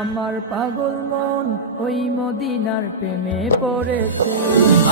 আমার পাগল মন ওই মদিনার প্রেমে পড়েছে,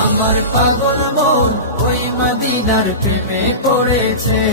আমার পাগল মন ওই মদিনার প্রেমে পড়েছে।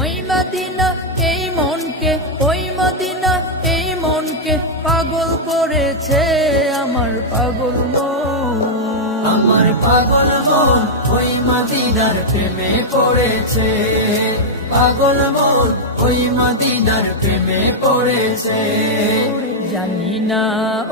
ওই মদিনা এই মনকে, ওই মদিনা এই মনকে পাগল করেছে আমার পাগল মন, আমার পাগল মন ওই মদিনার প্রেমে পড়েছে, পাগল মন ওই মদিনার প্রেমে পড়েছে। জানি না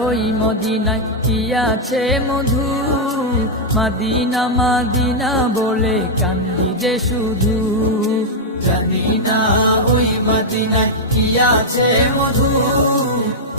ওই মদিনায় কি আছে মধু, মদিনা মদিনা বলে কান্দি যে শুধু। জানি না ওই মদিনায় কি আছে মধু,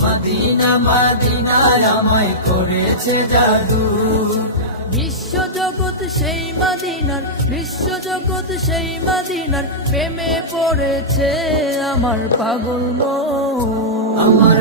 মদিনা মদিনা আমায় করেছে জাদু। বিশ্বজগৎ সেই মদিনার, বিশ্বজগৎ সেই মদিনার প্রেমে পড়েছে আমার পাগল মন, আমার